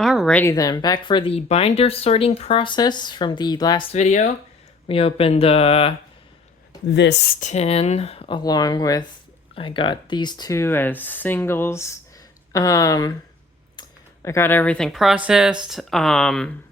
Alrighty then, back for the binder sorting process from the last video. We opened this tin along with, I got these two as singles. I got everything processed and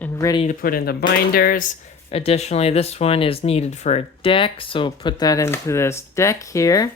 ready to put into binders. Additionally, this one is needed for a deck, so put that into this deck here.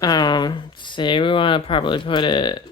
Say we want to probably put it,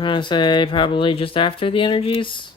I'm going to say probably just after the energies.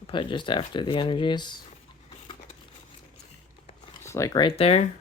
I'll put it just after the energies. It's like right there.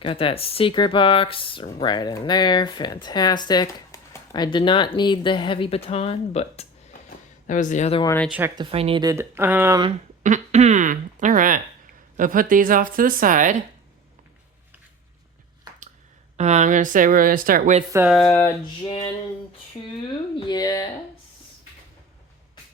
Got that secret box right in there. Fantastic. I did not need the heavy baton, but that was the other one I checked if I needed. Alright. I'll put these off to the side. I'm going to say we're going to start with Gen 2. Yes.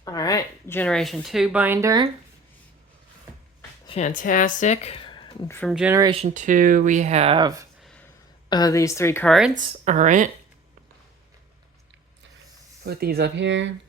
Alright. Generation 2 binder. Fantastic. From Generation 2, we have these 3 cards. Alright. Put these up here.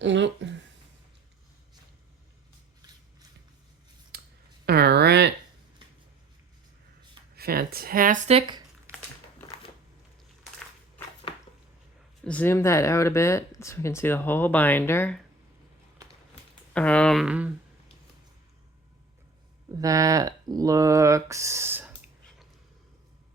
Nope. Alright. Fantastic. Zoom that out a bit so we can see the whole binder. That looks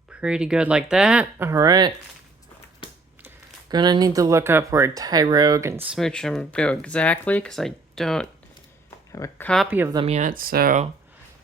pretty good like that. Alright. Gonna need to look up where Tyrogue and Smoochum go exactly, because I don't have a copy of them yet, so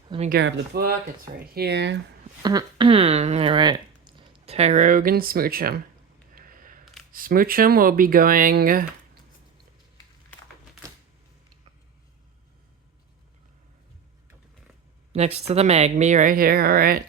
let me grab the book. It's right here. Alright. Tyrogue and Smoochum. Smoochum will be going next to the Magby right here. Alright.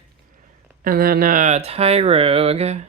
And then Tyrogue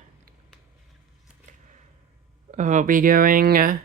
will be going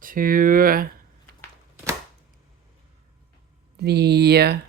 to the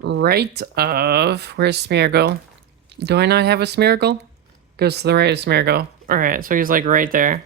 right of, where's Smeargle? Do I not have a Smeargle? Goes to the right of Smeargle. Alright, so he's like right there.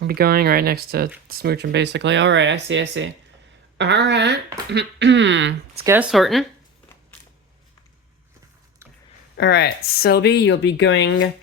I'll be going right next to Smoochum basically. Alright, I see. Alright. Let's get a sorting. Alright, Sylvie, you'll be going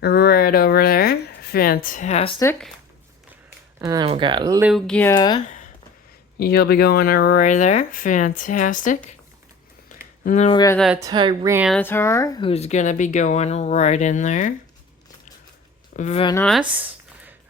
right over there. Fantastic. And then we got Lugia. You'll be going right there. Fantastic. And then we got that Tyranitar, who's gonna be going right in there. Venus.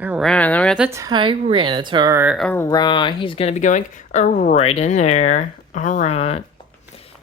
Alright, then we got the Tyranitar. Alright, he's gonna be going right in there. Alright.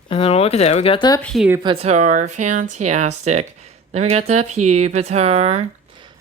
And then look at that, we got the Pupitar. Fantastic. Then we got the Pupitar.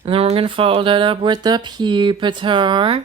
And then we're gonna follow that up with the Pupitar.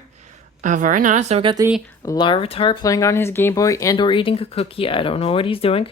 Very nice. Then we got the Larvitar playing on his Game Boy and or eating a cookie. I don't know what he's doing.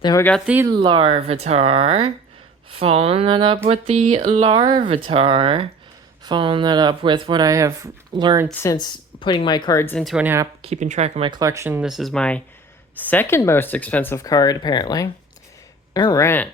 Then we got the Larvitar. Following that up with the Larvitar. Following that up with what I have learned since putting my cards into an app, keeping track of my collection. This is my second most expensive card, apparently. Alright.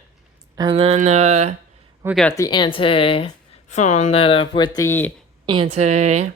And then we got the Entei. Following that up with the Entei.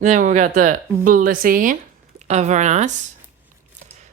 Then we got the Blissey of Varnas.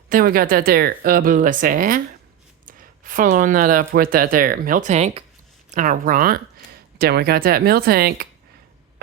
Then we got that there Blissey. Following that up with that there Miltank. Alright. Then we got that Miltank.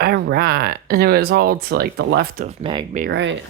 Alright. And it was all to like the left of Magby, right?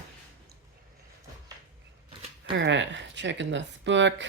Alright. Checking the book.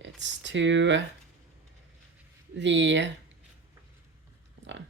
It's to the... Hold on.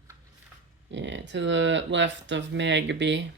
Yeah, to the left of Magby.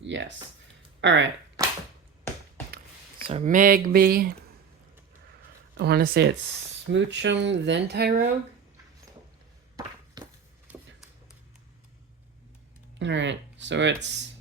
Yes. Alright. So Magby. I want to say it's Smoochum, then Tyrogue. Alright, so it's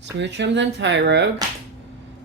Smoochum, then Tyrogue.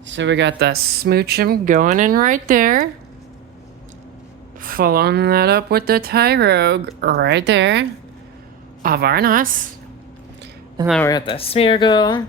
So we got the Smoochum going in right there. Following that up with the Tyrogue right there. Avarnas. And then we got the Smeargle.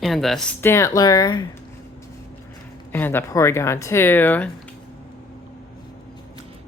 And the Stantler. And the Porygon 2.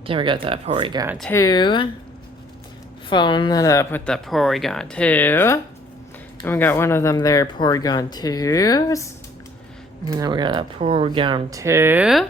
Then we got the Porygon 2. Following that up with the Porygon 2. And we got one of them there, Porygon 2s. And then we got a Porygon 2.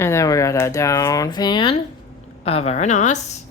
And then we got a down fan. Very nice.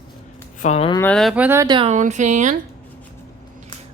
Following that up with a down fan.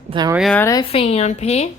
Then we got a Fanpy.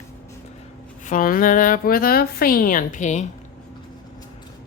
Following that up with a Fanpy.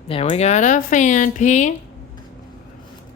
Then we got a Fanpy.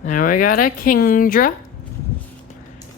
Then we got a Kingdra.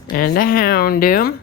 And a Houndoom.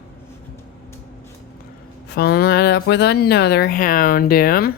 Following that up with another Houndoom.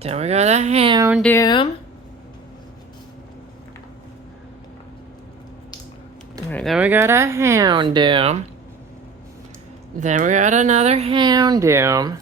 Then we got a Houndoom. Alright, then we got a Houndoom. Then we got another Houndoom.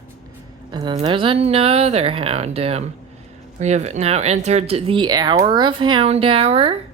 And then there's another Houndoom. We have now entered the Hour of Houndour.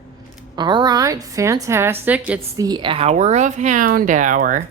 Alright, fantastic. It's the Hour of Houndour.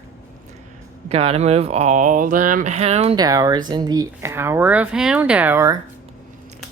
Gotta move all them Houndours in the Hour of Houndour.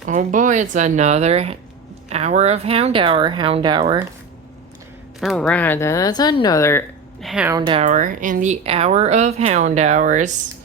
Oh boy, it's another Hour of Houndour. Alright, then that's another Houndour in the Hour of Houndours.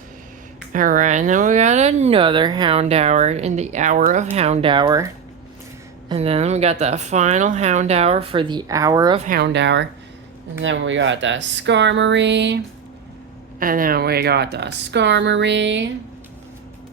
Alright, and then we got another Houndour in the Hour of Houndour. And then we got the final Houndour for the Hour of Houndour. And then we got the Skarmory. And then we got the Skarmory.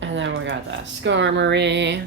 And then we got the Skarmory.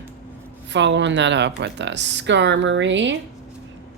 Following that up with the Skarmory.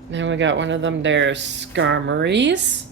Then we got one of them there Skarmories.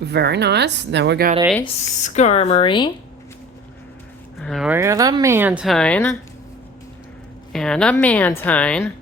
Very nice. Then we got a Skarmory. And we got a Mantine. And a Mantine.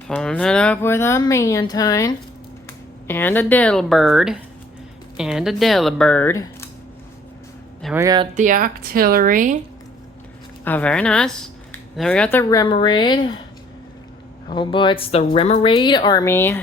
Following that up with a Mantine. And a Delibird. And a Delibird. Then we got the Octillery. Oh, very nice. Then we got the Remoraid. Oh boy, it's the Remoraid army.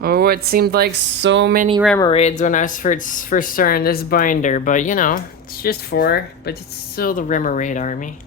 Oh, it seemed like so many Remoraids when I was first starting this binder, but you know, it's just 4, but it's still the Remoraid army.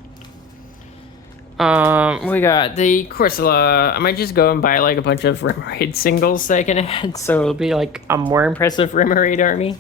We got the Corsola. I might just go and buy like a bunch of Remoraid singles that I can add, so it'll be like a more impressive Remoraid army.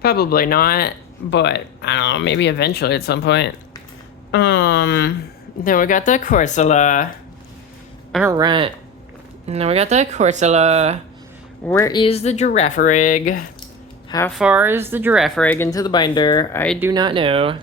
Probably not, but I don't know, maybe eventually at some point. Then we got the Corsola. Alright. Now we got the Corsola. Where is the Girafarig? How far is the Girafarig into the binder? I do not know.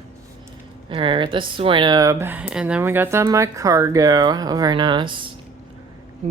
Alright, we got the Swinub. And then we got the Macargo. Oh, very nice.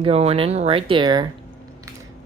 Going in right there.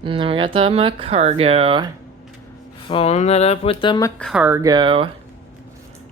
And then we got the Macargo. Following that up with the Macargo.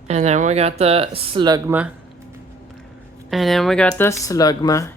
And then we got the Slugma. And then we got the Slugma.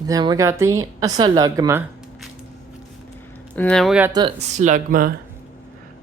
Then we got the Slugma. And then we got the Slugma.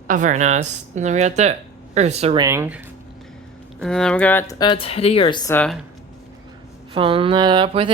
Oh, very nice. And then we got the Ursaring. And then we got a Teddiursa. Following that up with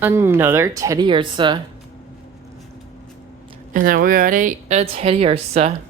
another Teddiursa. And then we got a Teddiursa.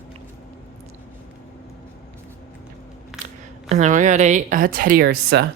And then we got a Teddiursa.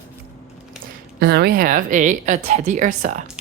And then we have a Teddiursa.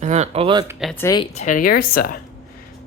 And then, oh look, it's a Teddiursa.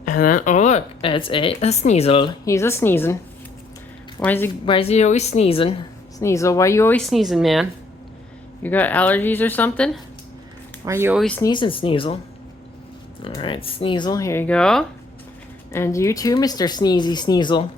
And then, oh look, it's a Sneasel. He's a sneezing. Why is he always sneezing? Sneasel, why you always sneezing, man? You got allergies or something? Why you always sneezing, Sneasel? Alright, Sneasel, here you go. And you too, Mr. Sneezy Sneasel.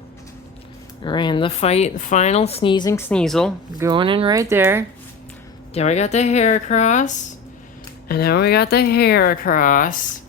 Alright, and the final sneezing Sneasel. Going in right there. Then we got the Heracross. And then we got the Heracross.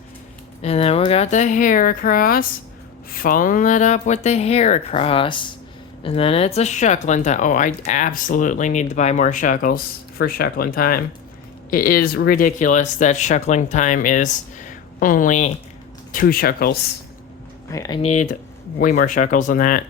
And then we got the Heracross. Following that up with the Heracross. And then it's a Shuckling time. Oh, I absolutely need to buy more Shuckles for Shuckling time. It is ridiculous that Shuckling time is only 2 Shuckles. I need way more Shuckles than that.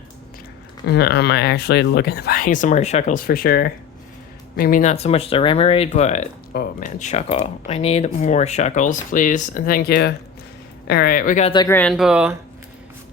I'm actually looking at buying some more Shuckles for sure. Maybe not so much the Remoraid, but oh man, Shuckle. I need more Shuckles, please, and thank you. Alright, we got the Grand Bull,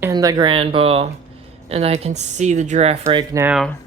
and the Grand Bull, And I can see the giraffe right now.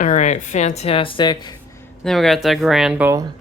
Alright, fantastic. Then we got the Granbull.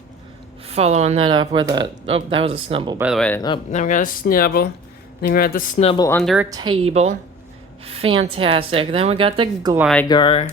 Following that up with a... Oh, that was a Snubble, by the way. Oh, now we got a Snubble. Then we got the Snubble under a table. Fantastic. Then we got the Gligar.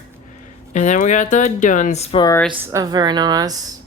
And then we got the Dunsparce. Very nice.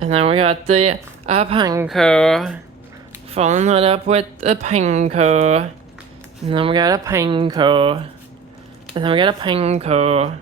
And then we got the Panko. Following that up with a Panko. And then we got a Panko. And then we got a Panko.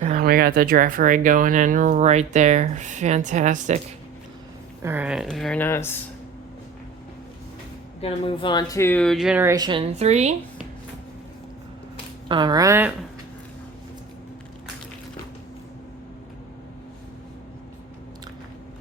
And we got the Giraffe going in right there. Fantastic. Alright, very nice. Gonna move on to Generation 3. Alright.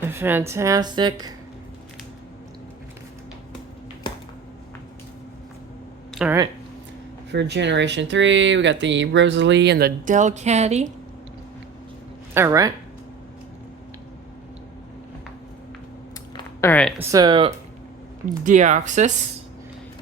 Fantastic. Alright. For Generation 3, we got the Rosalie and the Delcatty. Alright. Alright, so Deoxys,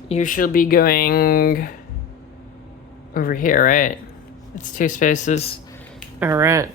you should be going over here, right? It's 2 spaces. Alright.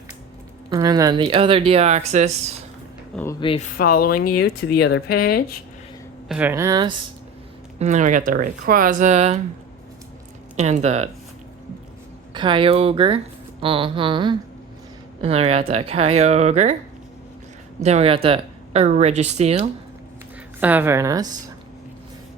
And then the other Deoxys will be following you to the other page. Very nice. And then we got the Rayquaza and the Kyogre. And then we got the Kyogre. Then we got the Registeel. Very nice.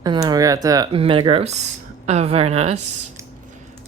And then we got the Metagross. Very nice.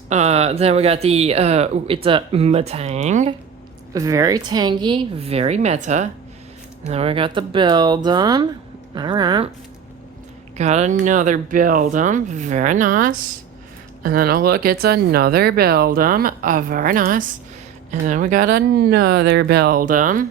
Then we got the, it's a Metang. Very tangy, very meta. And then we got the Beldum. Alright. Got another Beldum. Very nice. And then, oh look, it's another Beldum. Very nice. And then we got another Beldum.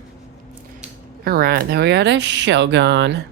Alright, then we got a Shelgon.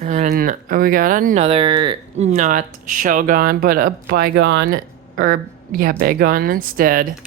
And we got another, not Shelgon, but a Bygone. Or, yeah, Bagon instead.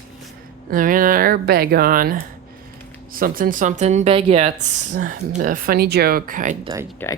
And then we got another Bagon. Something baguettes. A funny joke. I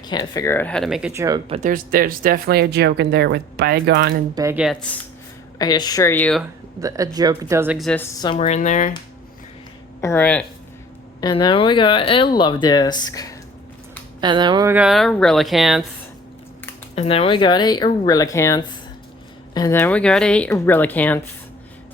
can't figure out how to make a joke, but there's definitely a joke in there with Bygone and baguettes. I assure you, a joke does exist somewhere in there. Alright. And then we got a Love Disc. And then we got a Relicanth. And then we got a Relicanth. And then we got a Relicanth.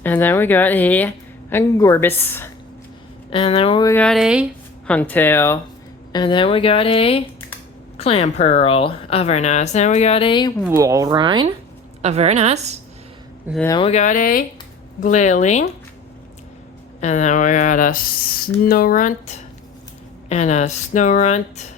And then we got a Gorbis. And then we got a Huntail. And then we got a Clamperl. Very nice. Then we got a Walrein. Very nice. Then we got a Glalie. And then we got a Snorunt. And a Snorunt.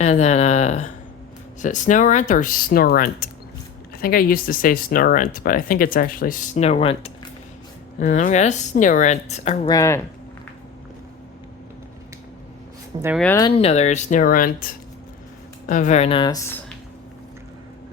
And then is it Snorunt or Snorunt? I think I used to say Snorunt, but I think it's actually Snorunt. And then we got a Snorunt. Alright. Then we got another Snorunt. Very nice.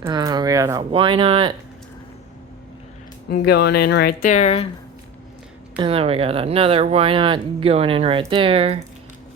We got a Wynot going in right there. And then we got another Wynot going in right there.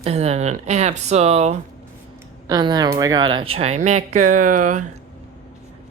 And then an Absol. And then we got a Chimecho.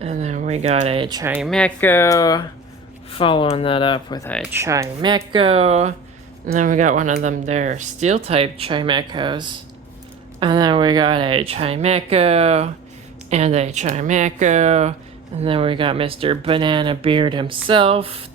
And then we got a Chimecho. Following that up with a Chimecho. And then we got one of them there Steel-type Chimechos. And then we got a Chimecho. And a Chimecho. And then we got Mr. Banana Beard himself.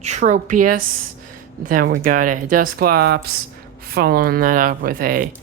Tropius. Then we got a Dusclops. Following that up with a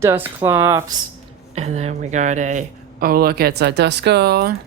Dusclops. And then we got a, oh look, it's a Duskull.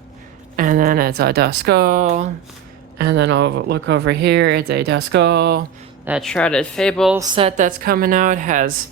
And then it's a Duskull. And then look over here, it's a Duskull. That Shrouded Fable set that's coming out has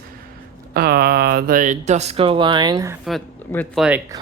the Duskull line, but with like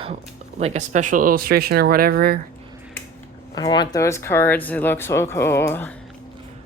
a special illustration or whatever. I want those cards, they look so cool.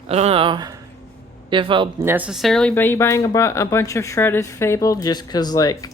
I don't know if I'll necessarily be buying a bunch of Shrouded Fable, just because, like,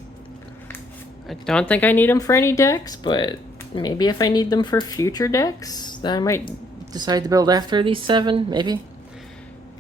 I don't think I need them for any decks, but maybe if I need them for future decks, then I might decide to build after these 7, maybe.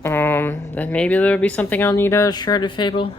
Then maybe there'll be something I'll need out of Shrouded Fable.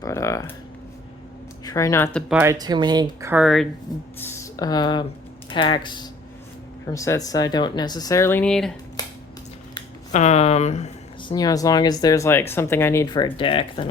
But, try not to buy too many cards, packs from sets I don't necessarily need. As long as there's like something I need for a deck, then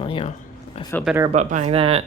I feel better about buying that.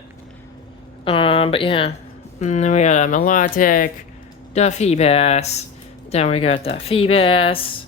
But yeah, and then we got a melodic, the Feebas, then we got the Feebas,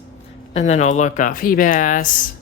and then I'll look up Feebas,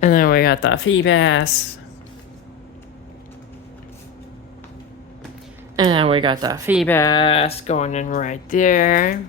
and then we got the Feebas, and then we got the Feebas going in right there.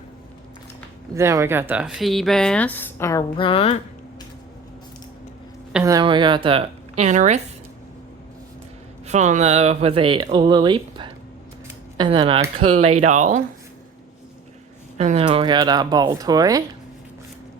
Then we got the Feebas, alright. And then we got the Anorith, following that up with a Lilip, and then a Claydol, and then we got a Baltoy,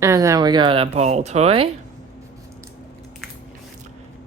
and then we got a Baltoy,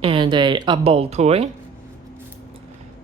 and a Baltoy,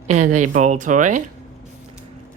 and a Baltoy,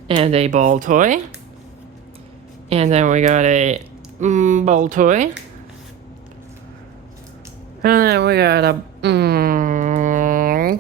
and a Baltoy, and then we got a Baltoy, and then we got a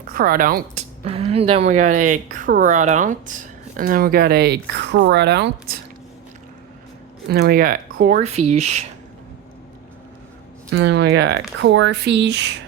Crawdont, then we got a Crawdont, and then we got a Crawdont, and then we got Corfish, and then we got Corfish,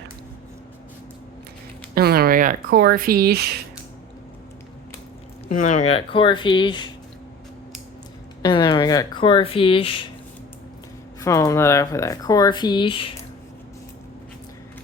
and then we got Corfish, and then we got Corfish, and then we got Corfish, following that up with that Corfish.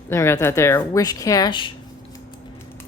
Then we got that there Wishcash,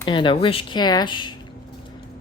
and a Wishcash,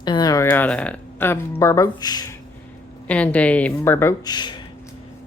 and then we got a Barboach, and a Barboach,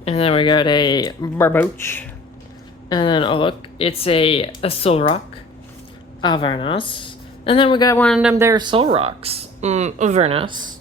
and then we got a Barboach, and then oh look, it's a Solrock, a Vernos, and then we got one of them there Solrocks, Vernos,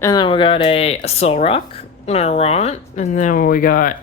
and then we got a Solrock, Alright, and then we got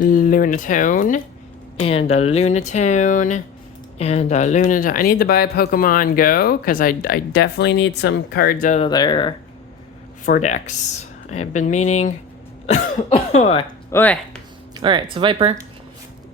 Lunatone, and a Lunatone, and a Lunatone. I need to buy Pokemon Go, because I definitely need some cards out of there for decks. I have been meaning. Alright, so Viper.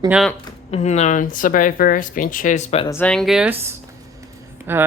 No, so Viper is being chased by the Zangoose.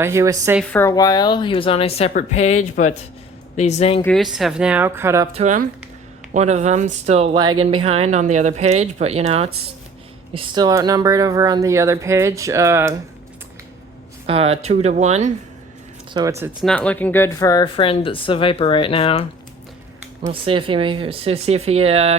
He was safe for a while. He was on a separate page, but these Zangoose have now caught up to him. One of them still lagging behind on the other page, but he's still outnumbered over on the other page, 2-1. So it's not looking good for our friend Seviper right now. We'll see if he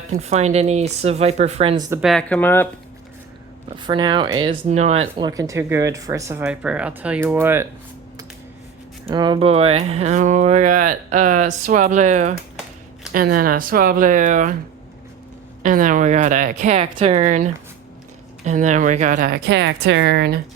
can find any Seviper friends to back him up. But for now, it is not looking too good for Seviper. I'll tell you what. Oh boy, we got Swablu, and then a Swablu, and then we got a Cacturn. And then we got a Cacturn,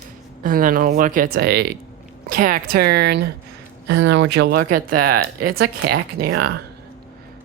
and then we'll look at a Cacturn, and then would you look at that? It's a Cacnea.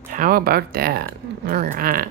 How about that? Alright.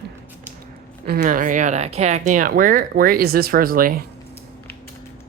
And then we got a Cacnea. Where is this Rosalie?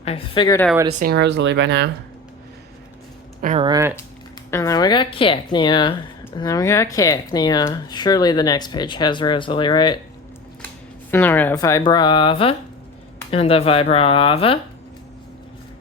I figured I would have seen Rosalie by now. Alright. And then we got Cacnea. And then we got Cacnea. Surely the next page has Rosalie, right? And then we got Vibrava. And the Vibrava.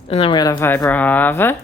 And then we got a Vibrava.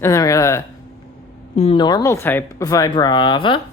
And then we got a normal type Vibrava.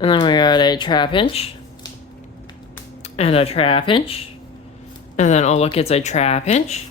And then we got a Trapinch. And a Trapinch. And then, oh look, it's a Trapinch.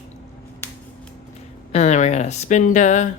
And then we got a Spinda.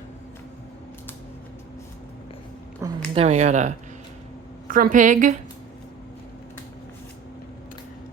Then we got a Grumpig.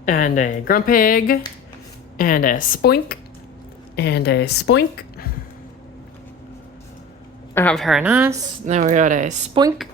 And a Grumpig. And a Spoink. And a Spoink. Very nice. Then we got a Spoink.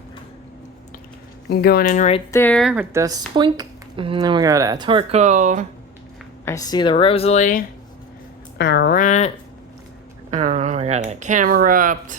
Going in right there with the Spoink. And then we got a Torkoal. I see the Rosalie. Alright. We got a Camerupt.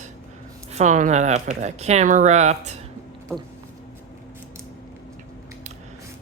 Following that up with a Camerupt. And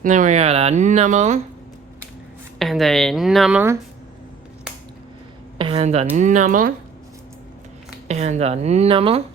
then we got a Numel. And a Numel. And a Numel. And a Numel.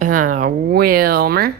And a Wilmer.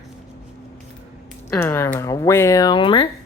And then a Wilmer.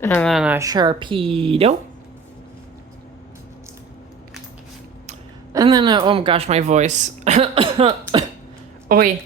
And then a Sharpedo. And then oh my gosh, my voice. Oi.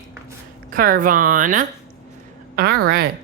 Carvana. All right.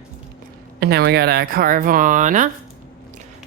And then we got a Carvana.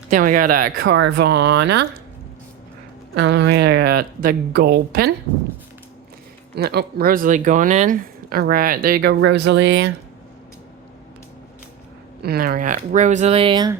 Then we got a Carvana. And we got the Gulpin. Oh, Rosalie going in. All right, there you go, Rosalie. And then we got Rosalie. All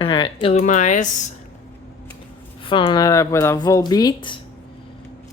right, Illumais. Following that up with a Volbeat.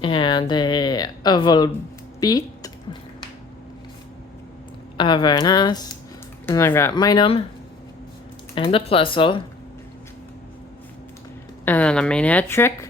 And a Volbeat. Very nice. And then I got Minum. And a Plusle. And then a Manetric.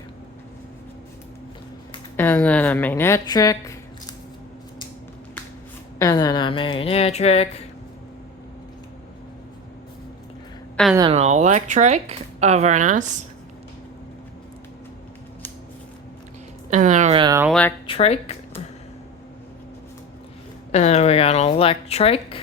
And then a Manetric. And then a Manetric. And then an Electrike. Very nice. And then we got an Electrike. And then we got an Electrike.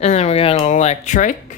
And then we got an Electrike.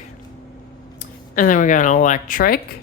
And then we got an Electrike.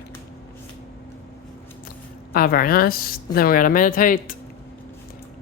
Very nice. Then we got a Meditate.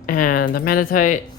And a Meditate.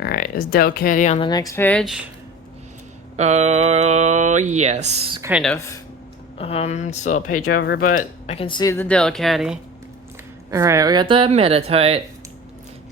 Alright, is Delcatty on the next page? Oh, yes, kind of. Still a page over, but I can see the Delcatty. Alright, we got the Meditite.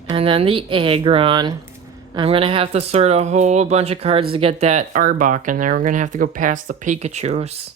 And then the Aggron. I'm gonna have to sort a whole bunch of cards to get that Arbok in there. We're gonna have to go past the Pikachus.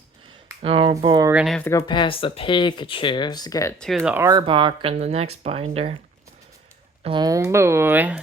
Oh boy, we're gonna have to go past the Pikachus to get to the Arbok in the next binder. Oh boy.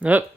Nope.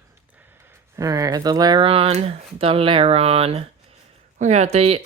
Alright, the Laron. The Laron. We got the,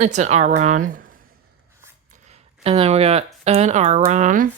it's an Aron. And then we got an Aron.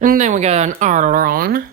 And then we got an Aron.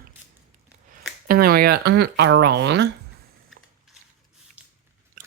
And then we got an Aron.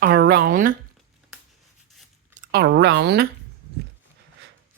Aron. Aron.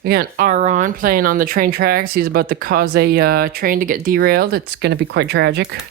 We got Aron playing on the train tracks. He's about to cause a train to get derailed. It's going to be quite tragic.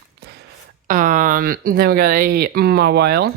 Then we got a Mawile.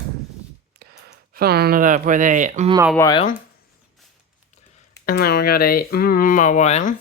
Following it up with a Mawile. And then we got a Mawile.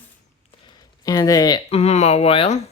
And a Mawile.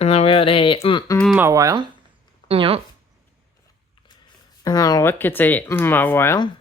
And then we got a Mawile. Yep. And then look, it's a Mawile.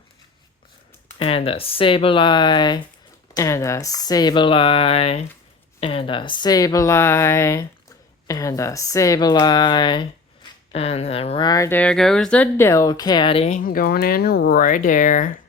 And a Sableye. And a Sableye. And a Sableye. And a Sableye. And then right there goes the Delcatty. Going in right there.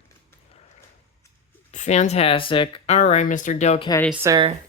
Fantastic. Alright, Mr. Delcatty, sir.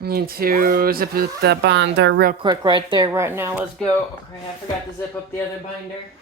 Need to zip up that binder real quick right there, right now. Let's go. Okay, I forgot to zip up the other binder.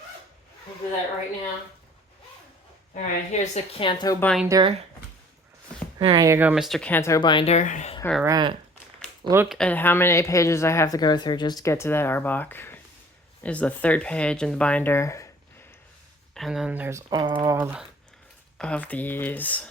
We'll do that right now. Alright, here's the Kanto binder. There you go, Mr. Kanto binder. Alright. Look at how many pages I have to go through just to get to that Arbok. This is the third page in the binder. And then there's all of these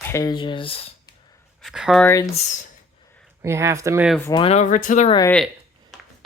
pages of cards. We have to move one over to the right,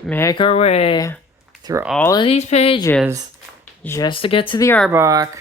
make our way through all of these pages just to get to the Arbok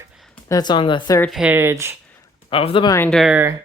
that's on the third page of the binder.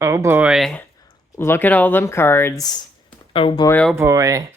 Oh boy, look at all them cards. Oh boy, oh boy.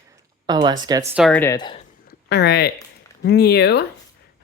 Let's get started. Alright, Mew.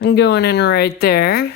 I'm going in right there.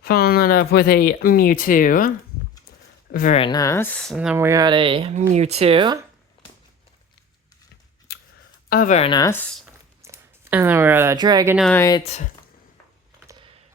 Following it up with a Mewtwo. Very nice. And then we got a Mewtwo. Very nice. And then we got a Dragonite.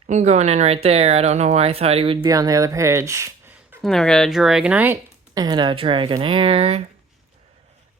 I'm going in right there. I don't know why I thought he would be on the other page. And then we got a Dragonite. And a Dragonair.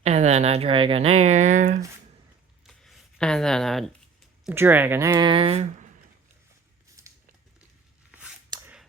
And then a Dragonair. And then a Dragonair.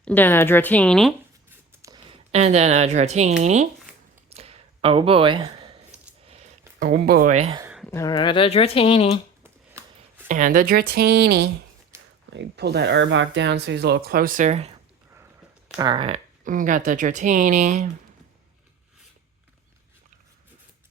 Then a Dratini. And then a Dratini. Oh boy. Oh boy. Alright, a Dratini. And a Dratini. Let me pull that Arbok down so he's a little closer. Alright. We got the Dratini.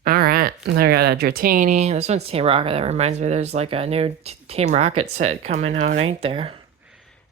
Alright. And then we got a Dratini. This one's Team Rocket. That reminds me there's like a new Team Rocket set coming out, ain't there?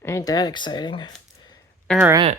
Ain't that exciting? Alright.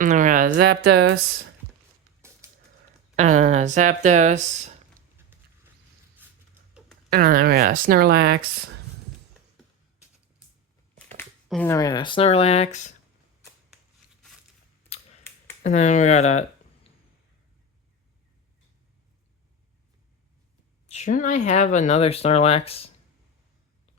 And then we got a Zapdos. And a Zapdos. And then we got a Snorlax. And then we got a Snorlax. And then we got a... Shouldn't I have another Snorlax?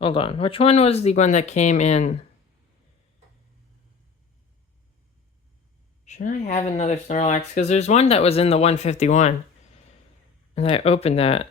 Hold on. Which one was the one that came in? Should I have another Snorlax? Because there's one that was in the 151. And I opened that.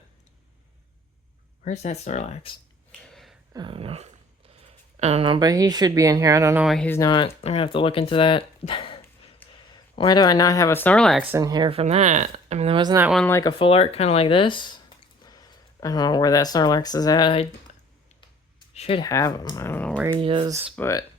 Where's that Snorlax? I don't know. I don't know, but he should be in here. I don't know why he's not. I'm going to have to look into that. Why do I not have a Snorlax in here from that? I mean, wasn't that one like a full art kind of like this? I don't know where that Snorlax is at. I should have him. I don't know where he is, but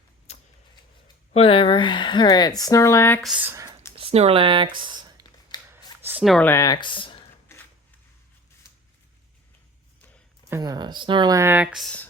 whatever. Alright, Snorlax. Snorlax. Snorlax. And Snorlax.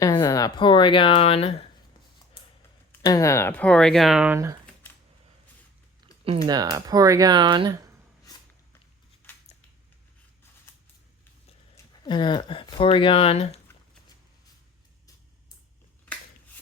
And then a Porygon. And then a Porygon. And then a Porygon. And a Porygon.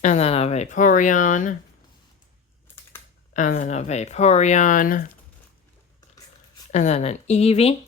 And then a Vaporeon. And then a Vaporeon. And then an Eevee.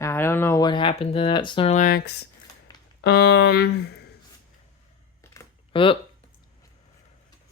I don't know what happened to that Snorlax. Oh,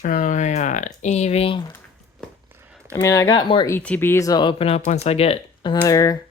I got Eevee. I mean, I got more ETBs I'll open up once I get another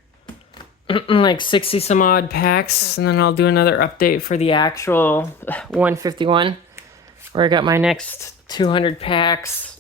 like 60 some odd packs, and then I'll do another update for the actual 151 where I got my next 200 packs,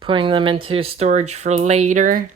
putting them into storage for later.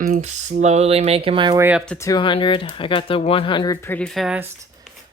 I'm slowly making my way up to 200. I got the 100 pretty fast.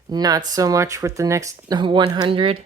Not so much with the next 100.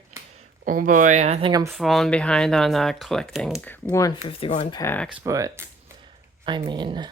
Oh boy, I think I'm falling behind on collecting 151 packs, but I mean,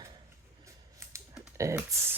it's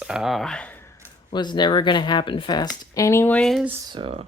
was never gonna happen fast anyways, so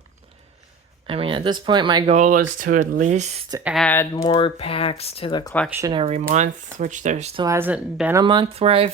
I mean, at this point my goal is to at least add more packs to the collection every month, which there still hasn't been a month where I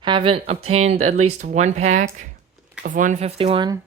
haven't obtained at least one pack of 151.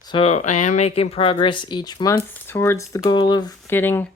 So I am making progress each month towards the goal of getting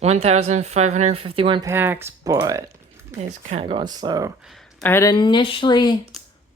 1,551 packs, but it's kind of going slow. I had initially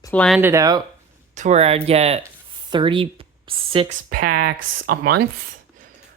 planned it out to where I'd get 36 packs a month.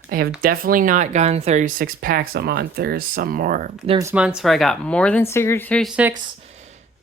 I have definitely not gotten 36 packs a month. There's some more. There's months where I got more than 36,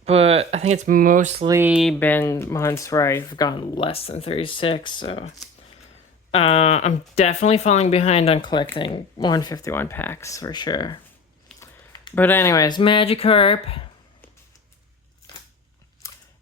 but I think it's mostly been months where I've gotten less than 36, so I'm definitely falling behind on collecting 151 packs for sure. But anyways, Magikarp.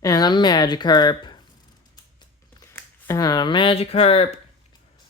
And a Magikarp. And a Magikarp.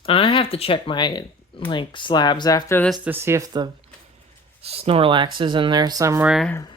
I have to check my slabs after this to see if the Snorlax is in there somewhere.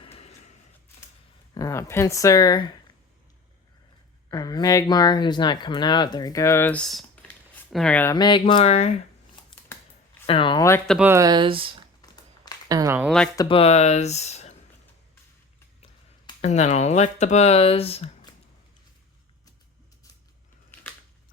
Pinsir. Or Magmar, who's not coming out. There he goes. And then I got a Magmar. And an Electabuzz. And an Electabuzz. And then an Electabuzz.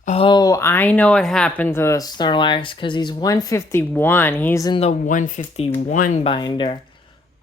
Oh, I know what happened to the Snorlax because he's 151. He's in the 151 binder.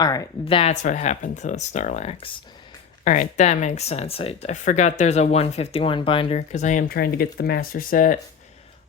Alright, that's what happened to the Snorlax. Alright, that makes sense. I forgot there's a 151 binder because I am trying to get the master set.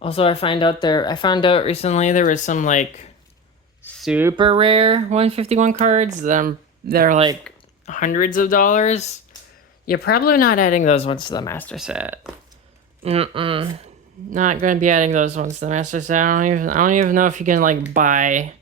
Also, I found out recently there was some super rare 151 cards. They're like hundreds of dollars. You're probably not adding those ones to the master set. Not gonna be adding those ones to the master set. I don't even know if you can buy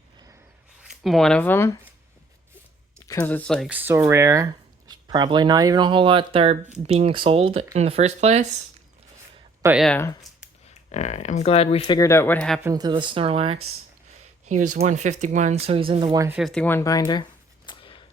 one of them because it's so rare. There's probably not even a whole lot that are being sold in the first place. But yeah, alright. I'm glad we figured out what happened to the Snorlax. He was 151, so he's in the 151 binder.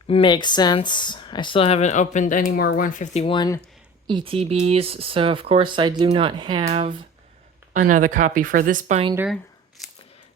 Makes sense. I still haven't opened any more 151 ETBs, so of course I do not have another copy for this binder.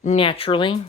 Naturally.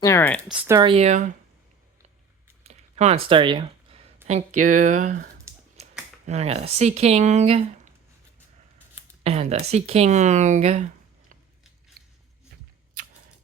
Alright, Staryu. Come on, Staryu. Thank you. And I got a Sea King. And a Sea King.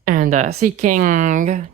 And a Sea King.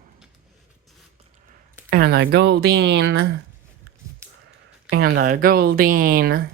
And a Goldeen. And a Goldeen.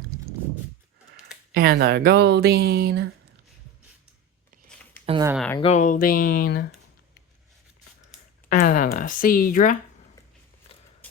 And a Goldeen. And then a Goldeen. And then a Seadra.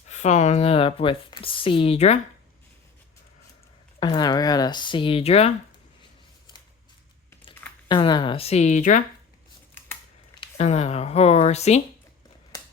Following it up with Seadra. And then we got a Seadra. And then a Seadra. And then a Horsey.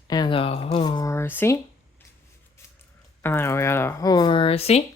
And a Horsey. And then we got a Horsey.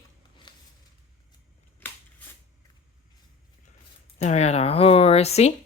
Then we got a Horsey.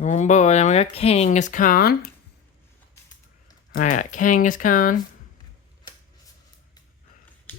Oh boy, then we got Kangaskhan. I got Kangaskhan.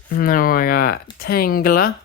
And then we got Tangela.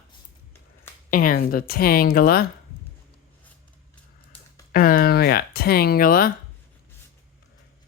And the Tangela. And then we got Tangela.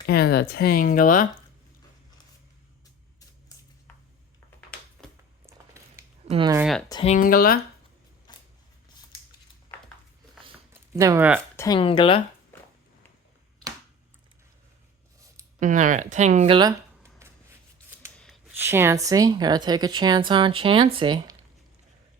And the Tangela. And then we got Tangela. Then we got Tangela. And then we got Tangela. Chansey. Gotta take a chance on Chansey.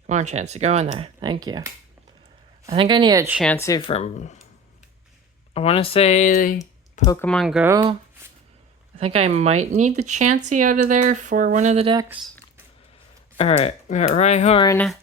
Come on, Chansey. Go in there. Thank you. I think I need a Chansey from... I want to say Pokemon Go. I think I might need the Chansey out of there for one of the decks. Alright, we got Rhyhorn.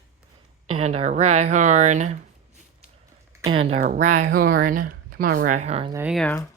And a Rhyhorn. And a Rhyhorn. Come on, Rhyhorn. There you go.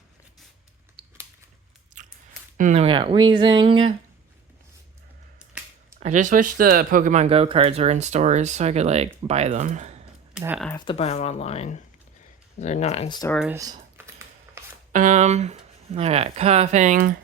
And then we got Weezing. I just wish the Pokemon Go cards were in stores so I could, like, buy them. I have to buy them online. They're not in stores. I got Coughing.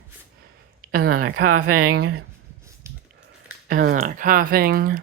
And then a Coughing. And then a Coughing.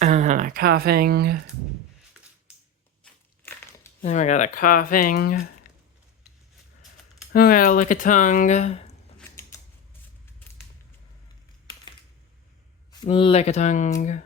And then a Coughing. Then we got a Coughing. We got a Lickitung. Lickitung.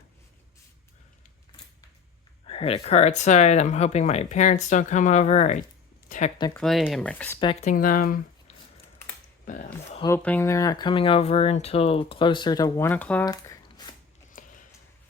I heard a car outside. I'm hoping my parents don't come over. I technically am expecting them. But I'm hoping they're not coming over until closer to 1 o'clock.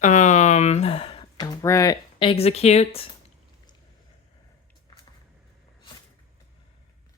Alright. Execute.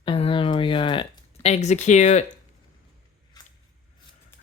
And then we got Execute.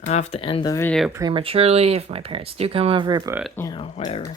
I'll have to end the video prematurely if my parents do come over, but, you know, whatever.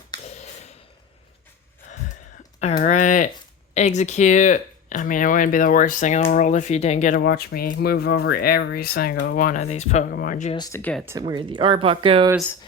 Alright, Execute. I mean, it wouldn't be the worst thing in the world if you didn't get to watch me move over every single one of these Pokemon just to get to where the Arbok goes.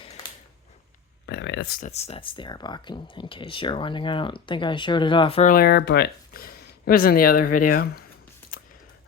By the way, that's the Arbok, in case you're wondering. I don't think I showed it off earlier, but it was in the other video.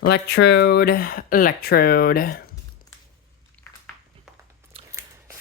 Electrode.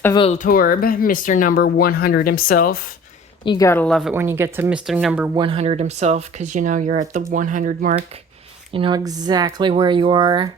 A Voltorb, Mr. Number 100 himself. You gotta love it when you get to Mr. Number 100 himself, because you know you're at the 100 mark. You know exactly where you are.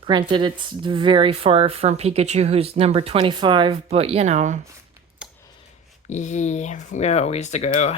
Granted, it's very far from Pikachu, who's number 25, but you know. Yeah, we got a ways to go.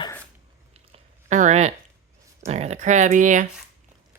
Alright. I got the Krabby,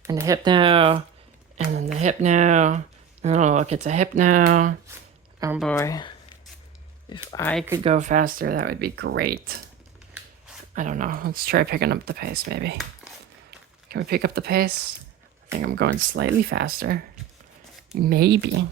and the Hypno, and then the Hypno. Oh, look, it's a Hypno. Oh boy. If I could go faster, that would be great. I don't know. Let's try picking up the pace, maybe. Can we pick up the pace? I think I'm going slightly faster. Maybe.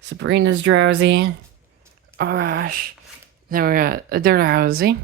Sabrina's drowsy. Oh gosh. Then we got a Drowsy.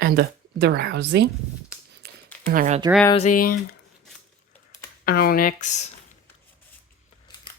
And a Drowsy. And I got Drowsy. Onyx.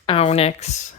Onyx.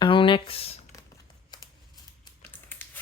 Onyx.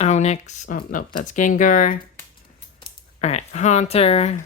Onyx. Oh, nope, that's Gengar. Alright, Haunter.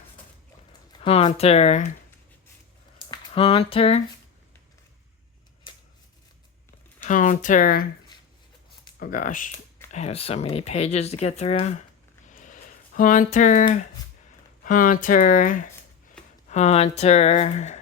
Haunter. Haunter. Haunter. Oh gosh, I have so many pages to get through. Haunter. Haunter. Hunter.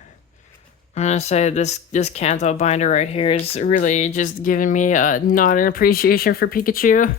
I'm gonna say this Kanto binder right here is really just giving me not an appreciation for Pikachu.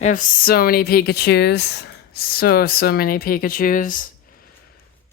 I have so many Pikachus. So many Pikachus.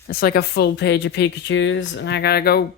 It's like a full page of Pikachus, and I gotta go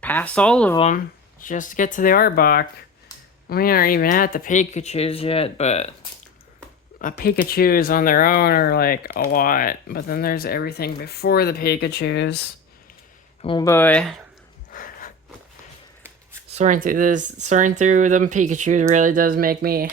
past all of them just to get to the Arbok. We aren't even at the Pikachus yet, but Pikachus on their own are like a lot. But then there's everything before the Pikachus. Oh boy. Sorting through them Pikachus really does make me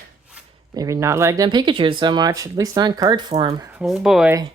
maybe not like them Pikachus so much, at least on card form. Oh boy.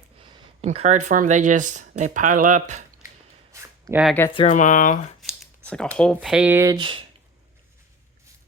In card form, they pile up. Gotta get through them all. It's like a whole page.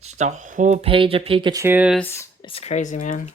Just a whole page of Pikachus. It's crazy, man.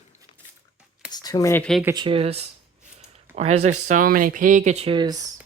It's too many Pikachus. Why is there so many Pikachus?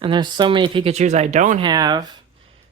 And there's so many Pikachus I don't have.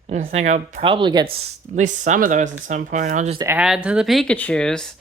And I think I'll probably get at least some of those at some point. I'll just add to the Pikachus.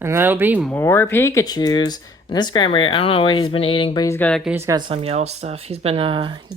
And there'll be more Pikachus. And this Grammar, I don't know what he's been eating, but he's got some yellow stuff. He's been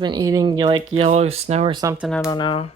eating like yellow snow or something, I don't know.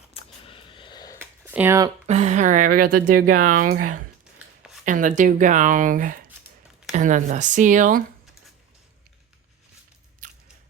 Yep. Alright, we got the Dugong. And the Dugong. And then the Seal.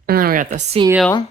And then we got the Seal.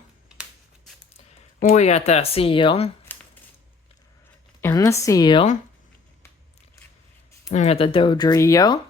We got the Seal. And the Seal. And we got the Dodrio.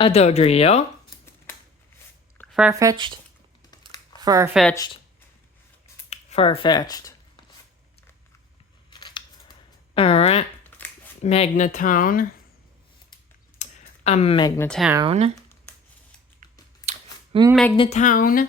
A Dodrio. Farfetch'd. Farfetch'd. Farfetch'd. Alright. Magneton. A Magneton. Magneton.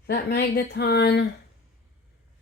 Is that Magneton?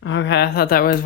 Okay, I thought that was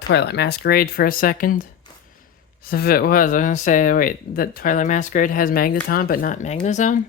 Twilight Masquerade for a second. So if it was, I was gonna say, wait, that Twilight Masquerade has Magneton, but not Magnezone?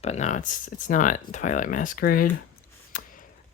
But no, it's not Twilight Masquerade.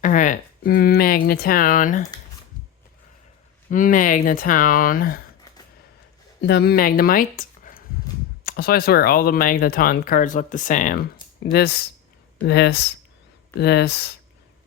Alright, Magneton. Magneton. The Magnemite. Also, I swear all the Magneton cards look the same. This.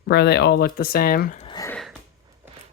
Bro, they all look the same.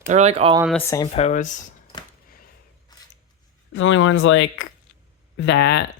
They're like all in the same pose. The only ones like that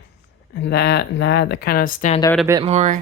and that kind of stand out a bit more.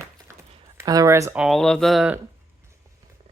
Otherwise, all of the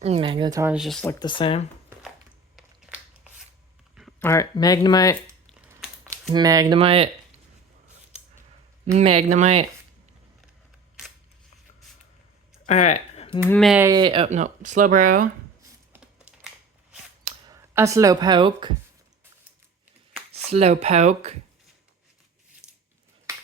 Magnetons just look the same. Alright, Magnemite. Magnemite. Magnemite. Alright. Slowbro. A Slowpoke. Slowpoke.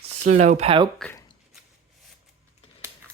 Slowpoke.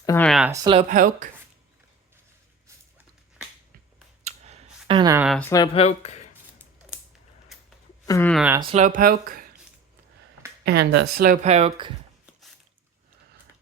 Slowpoke. And a Slowpoke. And a Slowpoke. And a Slowpoke.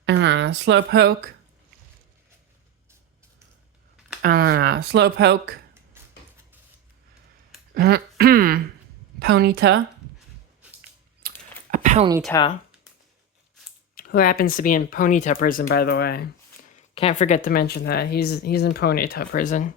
And a Slowpoke. Slowpoke. Ponyta. A Ponyta. Who happens to be in Ponyta prison, by the way. Can't forget to mention that. He's in Ponyta prison.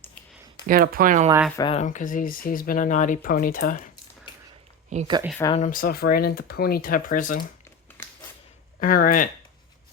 Gotta point and laugh at him, because he's been a naughty Ponyta. He found himself right into Ponyta prison. Alright.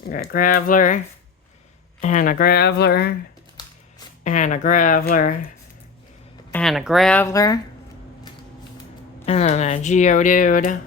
We got Graveler. And a Graveler. And a Graveler. And a Graveler. And then a Geodude.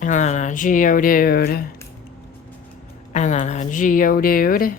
And then a Geodude. And then a Geodude.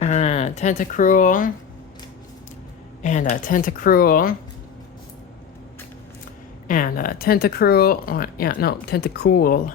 And a Tentacruel. And a Tentacruel. And a Tentacruel. Oh, yeah, no, Tentacool.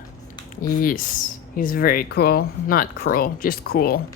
Yes. He's very cool. Not cruel, just cool.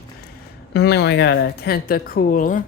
And then we got a Tentacool.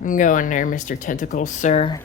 Go in there, Mr. Tentacle, sir.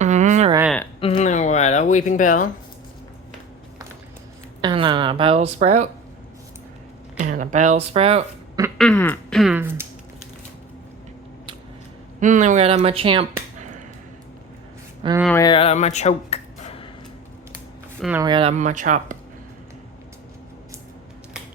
Alright. And then what? A Weeping Bell. And then a Bellsprout. And a Bellsprout. And then we got a Machamp. And then we got a Machoke. And then we got a Machop.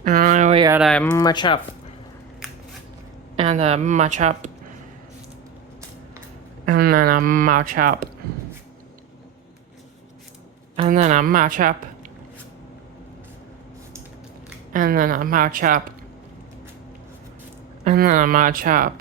We got a Machop. And a Machop. And then a Machop. And then a Machop. And then a Machop. And then a Machop.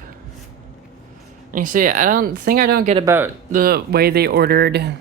You see, I don't get about the way they ordered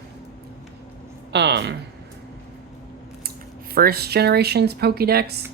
first generation's Pokédex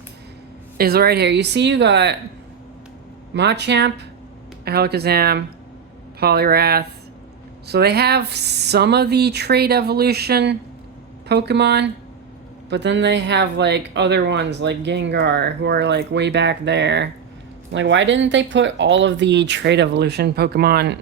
is right here. You see you got Machamp, Alakazam, Poliwrath. So they have some of the trait evolution Pokemon, but then they have like other ones like Gengar who are like way back there. Like, why didn't they put all of the trait evolution Pokemon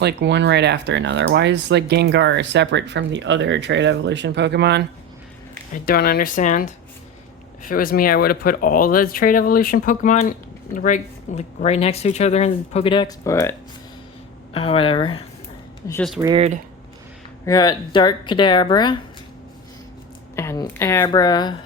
like one right after another? Why is like Gengar separate from the other trait evolution Pokemon? I don't understand. If it was me, I would have put all the trait evolution Pokemon right next to each other in the Pokedex, but whatever. It's just weird. We got Dark Kadabra and Abra,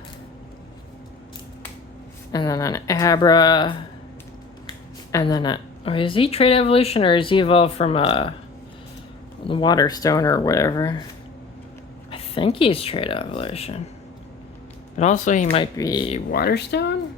and then an Abra, and then is he trait evolution or is he evolved from the Water Stone or whatever? I think he's trait evolution, but also he might be Water Stone.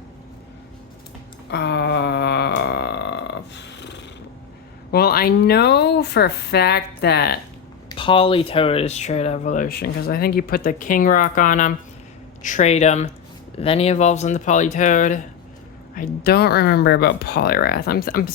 Well, I know for a fact that Politoed is trait evolution because I think you put the King Rock on him, trade him, then he evolves into Politoed. I don't remember about Poliwrath. I'm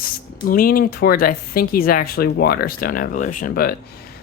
leaning towards I think he's actually Water Stone evolution, but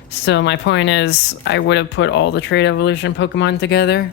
still, my point is I would have put all the trait evolution Pokemon together.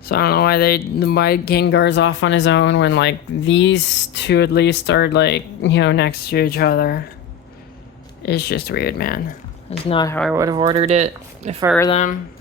So I don't know why Gengar's off on his own when like these two at least are like, next to each other. It's just weird, man. That's not how I would have ordered it if I were them.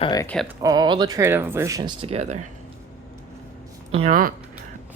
I kept all the trait evolutions together. Alright.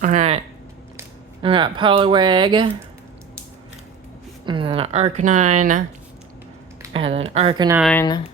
I got Poliwag. And then an Arcanine. And then Arcanine.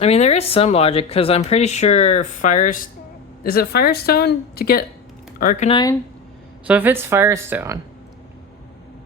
I mean, there is some logic, because I'm pretty sure is it Firestone to get Arcanine? So if it's Firestone,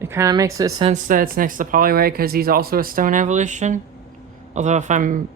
it kind of makes sense that it's next to Poliwag, because he's also a Stone evolution. Although if I'm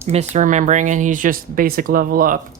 misremembering and he's just basic level up,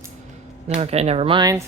then okay, never mind.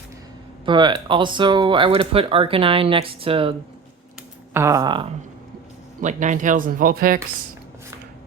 But also, I would have put Arcanine next to, like Ninetales and Vulpix.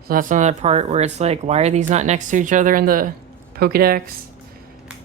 So that's another part where it's like, why are these not next to each other in the Pokedex?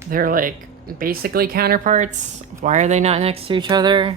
They're like basically counterparts. Why are they not next to each other?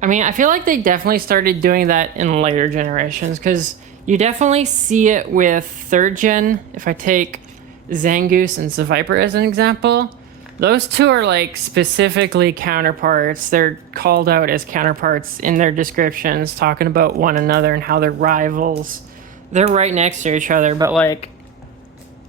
I mean, I feel like they definitely started doing that in later generations because you definitely see it with 3rd gen. If I take Zangoose and Seviper as an example, those two are like specifically counterparts. They're called out as counterparts in their descriptions, talking about one another and how they're rivals. They're right next to each other, but like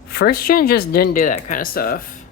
1st gen just didn't do that kind of stuff.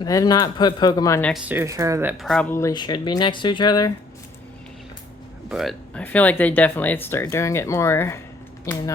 They did not put Pokemon next to each other that probably should be next to each other. But I feel like they definitely start doing it more in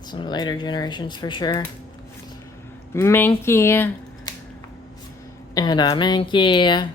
some later generations for sure. Mankey. And a Mankey.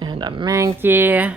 And a Mankey.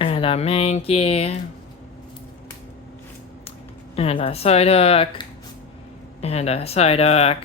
And a Mankey. And a Psyduck. And a Psyduck.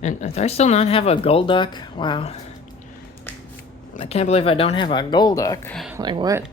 And do I still not have a Golduck? Wow. I can't believe I don't have a Golduck. Like, what?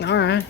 Alright.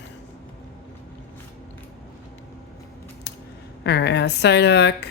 Alright, a Psyduck.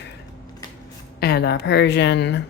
And a Persian.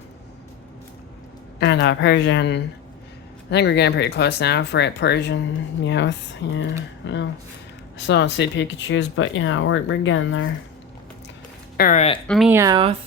And a Persian. I think we're getting pretty close now for a Persian Meowth. Yeah, well. I still don't see Pikachu's, but we're getting there. Alright, Meowth.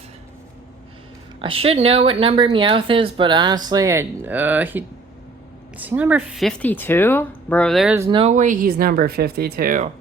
I should know what number Meowth is, but honestly, is he number 52? Bro, there's no way he's number 52.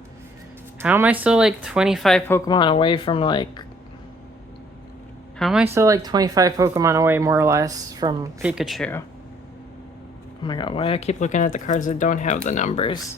How am I still like 25 Pokemon away from how am I still like 25 Pokemon away more or less from Pikachu? Oh my god, why do I keep looking at the cards that don't have the numbers?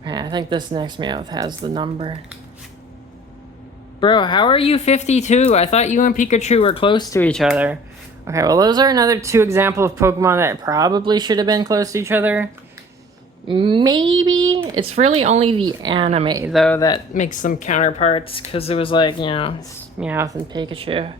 Okay, I think this next Meowth has the number. Bro, how are you 52? I thought you and Pikachu were close to each other. Okay, well, those are another 2 examples of Pokemon that probably should have been close to each other. Maybe. It's really only the anime, though, that makes them counterparts, because it was like, you know, it's Meowth and Pikachu.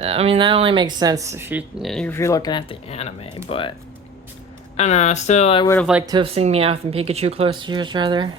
I mean, that only makes sense if you're looking at the anime, but I don't know. Still, I would have liked to have seen Meowth and Pikachu close to each other.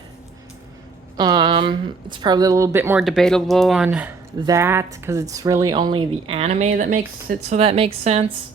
It's probably a little bit more debatable on that, because it's really only the anime that makes it so that makes sense.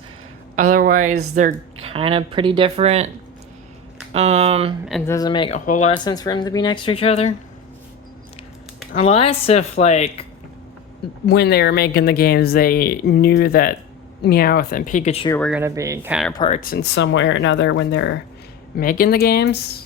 Otherwise, they're kind of pretty different. And doesn't make a whole lot of sense for them to be next to each other. Unless if, like, when they were making the games, they knew that Meowth and Pikachu were going to be counterparts in some way or another when they're making the games.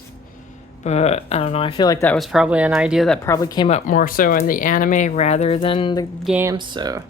But, I don't know, I feel like that was probably an idea that probably came up more so in the anime rather than the games, so,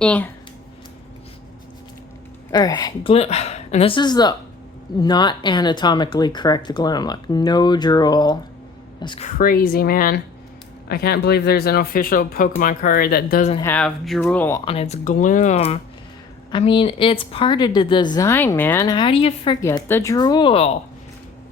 Alright, Gloom. And this is the not anatomically correct Gloom. Look, no drool. That's crazy, man. I can't believe there's an official Pokemon card that doesn't have drool on its Gloom. I mean, it's part of the design, man. How do you forget the drool?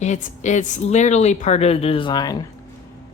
It's literally part of the design.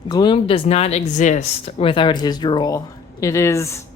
Gloom does not exist without his drool. It just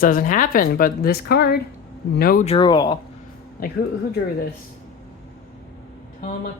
doesn't happen. But this card, no drool. Like, who drew this? Tomokazu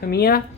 Kamiya?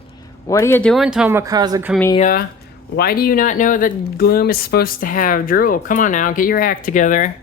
What are you doing, Tomokazu Kamiya? Why do you not know that Gloom is supposed to have drool? Come on now, get your act together.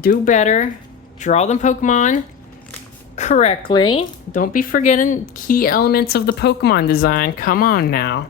Do better. Draw them Pokemon correctly. Don't be forgetting key elements of the Pokemon design. Come on now.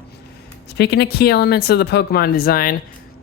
Speaking of key elements of the Pokemon design,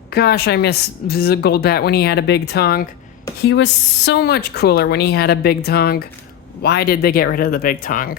gosh, I miss Golbat when he had a big tongue. He was so much cooler when he had a big tongue. Why did they get rid of the big tongue?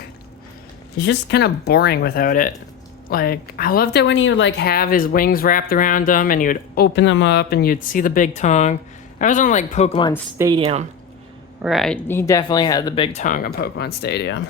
He's just kind of boring without it. Like, I loved it when he would, like, have his wings wrapped around him and he would open them up and you'd see the big tongue. I was on, like, Pokemon Stadium. Right, he definitely had the big tongue on Pokemon Stadium.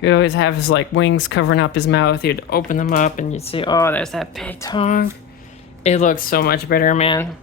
He would always have his, like, wings covering up his mouth. He'd open them up and you'd see, oh, there's that big tongue. It looks so much better, man.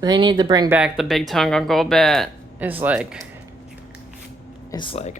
They need to bring back the big tongue on Golbat. It's like,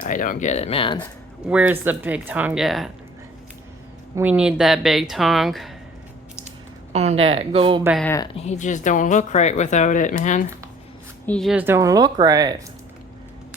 I don't get it, man. Where's the big tongue at? We need that big tongue on that Golbat. He just don't look right without it, man. He just don't look right.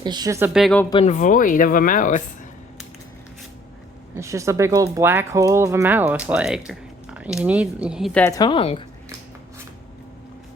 It's just a big open void of a mouth. It's just a big old black hole of a mouth. Like, you need that tongue.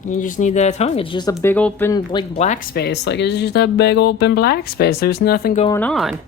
You just need that tongue. It's just a big open, like, black space. Like, it's just a big open black space. There's nothing going on.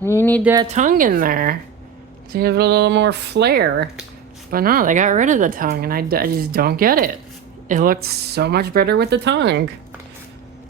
And you need that tongue in there to give it a little more flair. But no, they got rid of the tongue, and I just don't get it. It looks so much better with the tongue.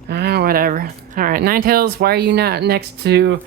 Whatever. Alright, Ninetales, why are you not next to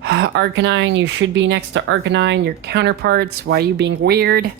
Arcanine? You should be next to Arcanine, your counterparts. Why are you being weird?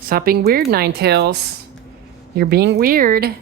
Stop being weird, Ninetales. You're being weird.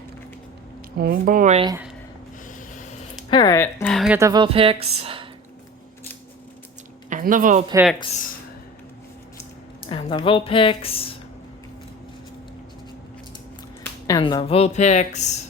Oh boy. Alright, we got the Vulpix. And the Vulpix. And the Vulpix. And the Vulpix.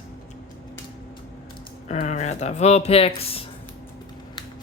And we got the Vulpix.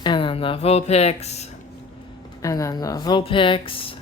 And then the Vulpix. And then the Vulpix.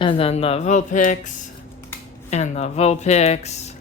And then the Vulpix. And the Vulpix.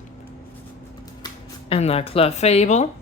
And the Clefable.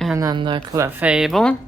And then the Clefable.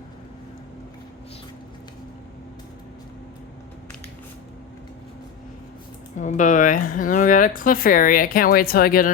Oh boy. And then we got a Clefairy. I can't wait till I get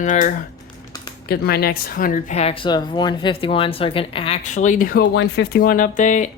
my next 100 packs of 151 so I can actually do a 151 update.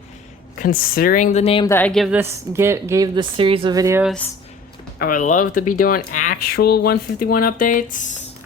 Considering the name that I gave this series of videos, I would love to be doing actual 151 updates.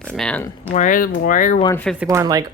But man, why are 151 like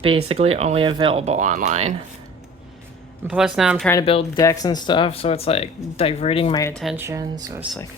basically only available online? And plus now I'm trying to build decks and stuff, so it's like diverting my attention. So it's like,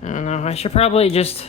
I don't know, I should probably just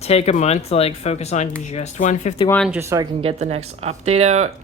take a month to like focus on just 151 just so I can get the next update out.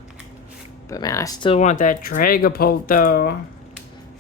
But man, I still want that Dragapult though.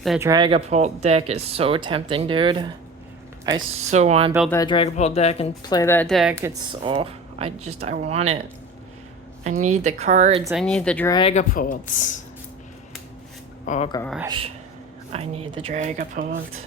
That Dragapult deck is so tempting, dude. I so want to build that Dragapult deck and play that deck. I want it. I need the cards. I need the Dragapults. Oh gosh. I need the Dragapult.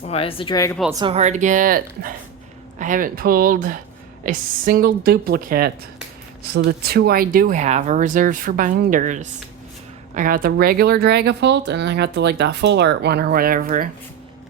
Why is the Dragapult so hard to get? I haven't pulled a single duplicate. So the 2 I do have are reserved for binders. I got the regular Dragapult and I got the full art one or whatever.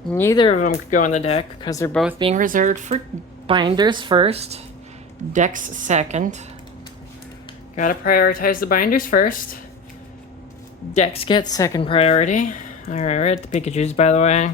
Neither of them could go in the deck because they're both being reserved for binders first, decks second. Gotta prioritize the binders first. Decks get second priority. Alright, we're at the Pikachus, by the way.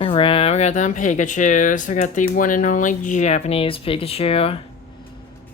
Alright, we got them Pikachus. We got the one and only Japanese Pikachu.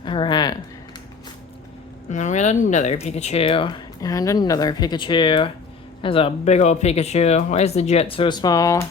Alright. And then we got another Pikachu. And another Pikachu. That's a big old Pikachu. Why is the jet so small?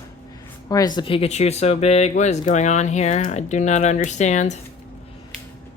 Why is the Pikachu so big? What is going on here? I do not understand.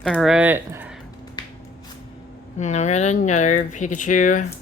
Alright. And then we got another Pikachu.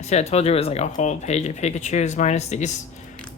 See, I told you it was like a whole page of Pikachus minus these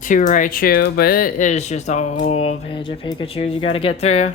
2 Raichu, but it is just a whole page of Pikachus you gotta get through.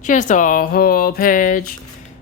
Just a whole page.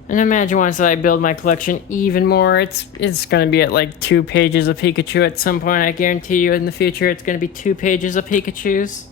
And imagine once I build my collection even more, it's gonna be at like 2 pages of Pikachu at some point. I guarantee you in the future it's gonna be 2 pages of Pikachus.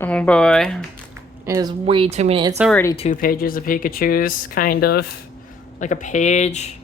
Oh boy. It is way too many. It's already 2 pages of Pikachus, kind of. Like a page.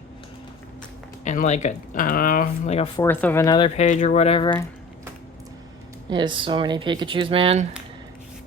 And like I don't know, like a fourth of another page or whatever. It is so many Pikachus, man.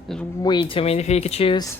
There's way too many Pikachus.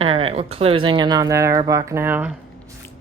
Alright, we're closing in on that Arbok now.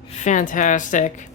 Fantastic.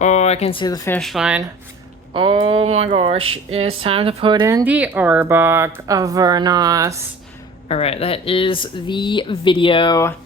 Oh, I can see the finish line. Oh my gosh, it's time to put in the Arbok of Vernos. Alright, that is the video.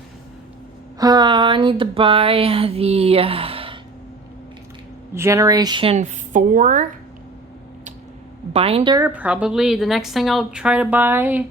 I need to buy the Generation 4 binder. Probably the next thing I'll try to buy.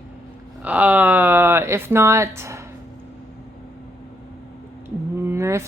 If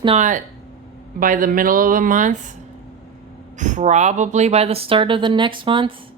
not by the middle of the month, probably by the start of the next month.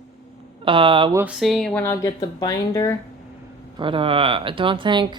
We'll see when I'll get the binder. But I don't think...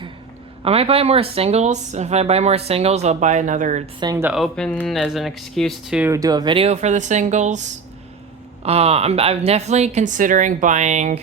I might buy more singles. If I buy more singles, I'll buy another thing to open as an excuse to do a video for the singles. I'm definitely considering buying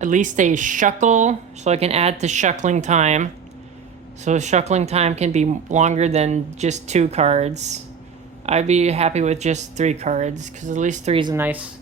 at least a Shuckle so I can add to Shuckling time. So Shuckling time can be longer than just 2 cards. I'd be happy with just 3 cards because at least 3 is a nice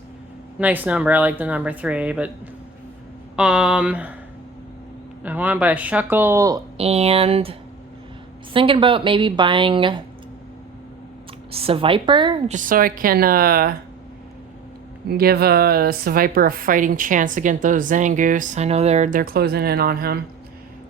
number. I like the number 3, but I want to buy a Shuckle, and thinking about maybe buying Seviper, just so I can give a Seviper a fighting chance against those Zangoose. I know they're closing in on him.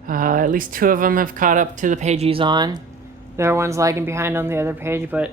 At least 2 of them have caught up to the page he's on. The other one's lagging behind on the other page, but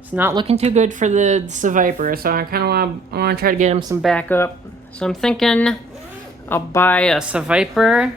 it's not looking too good for the Seviper, so I kind of want to try to get him some backup. So I'm thinking I'll buy a Seviper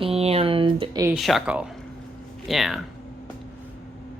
and a Shuckle. Yeah.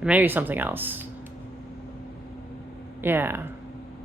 Maybe something else. Yeah.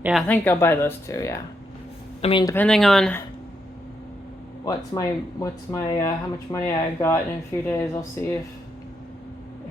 Yeah, I think I'll buy those 2, yeah. I mean, depending on how much money I've got in a few days, I'll see if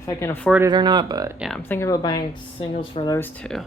I can afford it or not, but yeah, I'm thinking about buying singles for those 2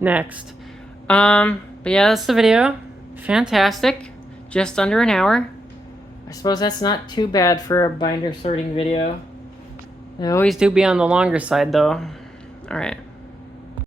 next. But yeah, that's the video. Fantastic. Just under an hour. I suppose that's not too bad for a binder sorting video. They always do be on the longer side, though. Alright.